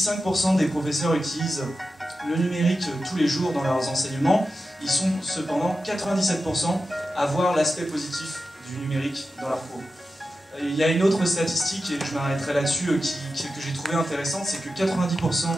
5% des professeurs utilisent le numérique tous les jours dans leurs enseignements, ils sont cependant 97% à voir l'aspect positif du numérique dans leurs cours. Il y a une autre statistique, et je m'arrêterai là-dessus, que j'ai trouvé intéressante, c'est que 90%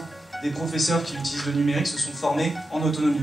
des professeurs qui utilisent le numérique se sont formés en autonomie.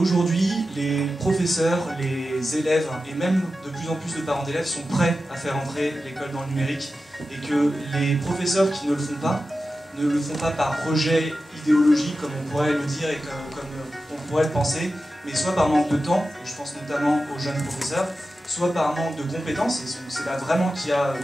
Aujourd'hui, les professeurs, les élèves et même de plus en plus de parents d'élèves sont prêts à faire entrer l'école dans le numérique, et que les professeurs qui ne le font pas par rejet idéologique comme on pourrait le dire et comme on pourrait le penser, mais soit par manque de temps, et je pense notamment aux jeunes professeurs, soit par manque de compétences, et c'est là vraiment qu'il y a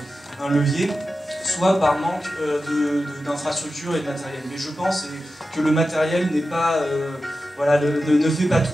un levier, soit par manque d'infrastructures et de matériel. Mais je pense que le matériel n'est pas, voilà, ne fait pas tout.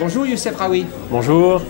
Bonjour Youssef Raoui. Bonjour.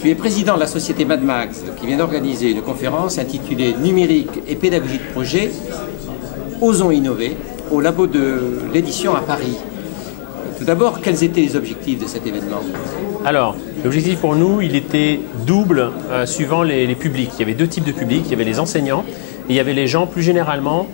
Tu es président de la société Mad Max qui vient d'organiser une conférence intitulée Numérique et pédagogie de projet, Osons innover, au labo de l'édition à Paris. Tout d'abord, quels étaient les objectifs de cet événement? Alors, l'objectif pour nous, il était double suivant les publics. Il y avait deux types de publics, il y avait les enseignants et il y avait les gens plus généralement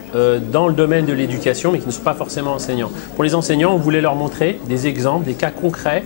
dans le domaine de l'éducation mais qui ne sont pas forcément enseignants. Pour les enseignants, on voulait leur montrer des exemples, des cas concrets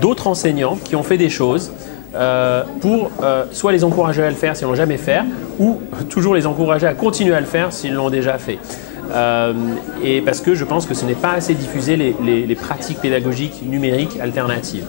d'autres enseignants qui ont fait des choses pour soit les encourager à le faire s'ils ne l'ont jamais fait, ou toujours les encourager à continuer à le faire s'ils l'ont déjà fait. Et parce que je pense que ce n'est pas assez diffusé les pratiques pédagogiques numériques alternatives.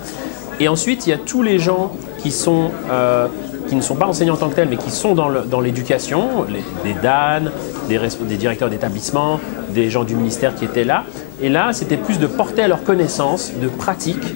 Et ensuite, il y a tous les gens qui ne sont pas enseignants en tant que tels, mais qui sont dans l'éducation, des DAN, des directeurs d'établissement, des gens du ministère qui étaient là. Et là, c'était plus de porter à leur connaissance de pratiques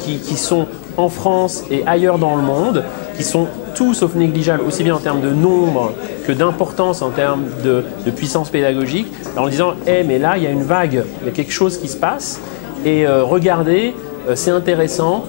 qui sont en France et ailleurs dans le monde, qui sont tout sauf négligeables, aussi bien en termes de nombre que d'importance en termes de puissance pédagogique, en disant hey, mais là, il y a une vague, il y a quelque chose qui se passe, et regardez, c'est intéressant,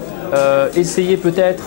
essayez peut-être,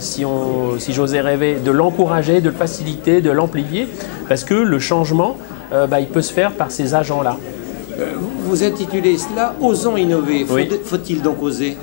si j'osais rêver, de l'encourager, de le faciliter, de l'amplifier, parce que le changement, il peut se faire par ces agents-là. Vous intitulez cela « Osons innover ». Oui. Faut-il donc oser?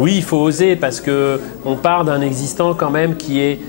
Oui, il faut oser parce qu'on part d'un existant quand même qui est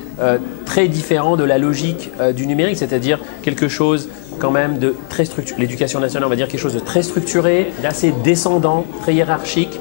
très différent de la logique du numérique, c'est-à-dire quelque chose quand même de très structuré. L'éducation nationale, on va dire quelque chose de très structuré, d'assez descendant, très hiérarchique,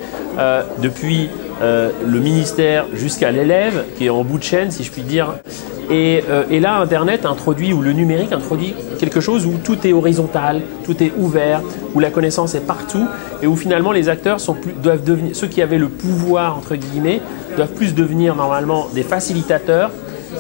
depuis le ministère jusqu'à l'élève, qui est en bout de chaîne, si je puis dire. Et là, Internet introduit, ou le numérique introduit quelque chose où tout est horizontal, tout est ouvert, où la connaissance est partout, et où finalement les acteurs doivent devenir, ceux qui avaient le pouvoir, entre guillemets, doivent plus devenir normalement des facilitateurs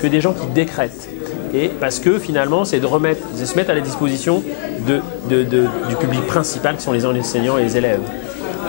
que des gens qui décrètent. Et parce que finalement, c'est de se mettre à la disposition du public principal, qui sont les enseignants et les élèves.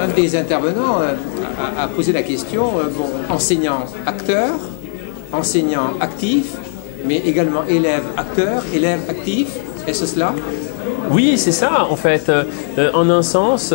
Un des intervenants a posé la question, enseignant-acteur, enseignant-actif, mais également élève-acteur, élève-actif, est-ce cela? Oui, c'est ça en fait. En un sens,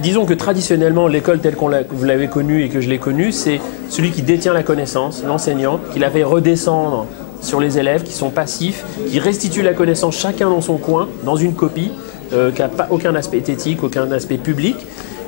disons que traditionnellement, l'école telle que vous l'avez connue et que je l'ai connue, c'est celui qui détient la connaissance, l'enseignant, qui la fait redescendre sur les élèves qui sont passifs, qui restituent la connaissance chacun dans son coin, dans une copie, qui n'a pas aucun aspect éthique, aucun aspect public.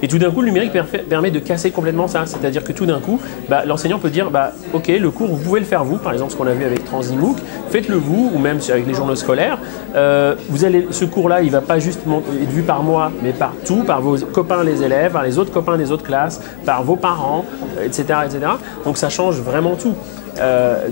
Et tout d'un coup, le numérique permet de casser complètement ça. C'est-à-dire que tout d'un coup, l'enseignant peut dire ok, le cours, vous pouvez le faire vous, par exemple ce qu'on a vu avec Transimook, faites-le vous, ou même avec les journaux scolaires. Ce cours-là, il ne va pas juste être vu par moi, mais par vos copains les élèves, par les autres copains des autres classes, par vos parents, etc., etc. Donc ça change vraiment tout.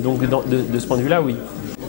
Donc de ce point de vue-là, oui.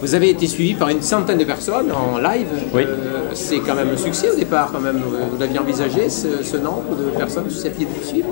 Vous avez été suivi par une centaine de personnes en live. Oui. C'est quand même un succès au départ. Quand même. Vous aviez envisagé ce nombre de personnes susceptibles de suivre?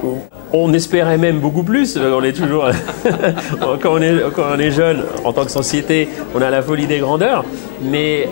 On espérait même beaucoup plus. On est toujours quand on est jeune en tant que société, on a la folie des grandeurs. Mais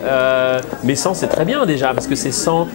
100, c'est très bien déjà parce que c'est 100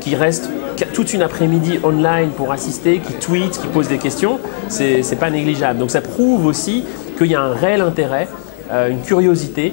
qui restent toute une après-midi online pour assister, qui tweetent, qui posent des questions. C'est pas négligeable. Donc ça prouve aussi qu'il y a un réel intérêt, une curiosité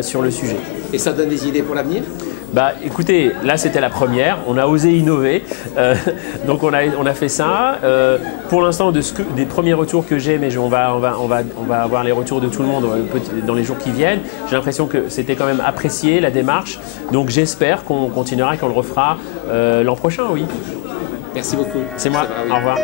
sur le sujet. Et ça donne des idées pour l'avenir? Bah, écoutez, là c'était la première, on a osé innover, donc on a fait ça. Pour l'instant, des premiers retours que j'ai, mais on va avoir les retours de tout le monde dans les jours qui viennent. J'ai l'impression que c'était quand même apprécié la démarche, donc j'espère qu'on continuera et qu'on le refera l'an prochain, oui. Merci beaucoup. C'est moi, Oui. Au revoir.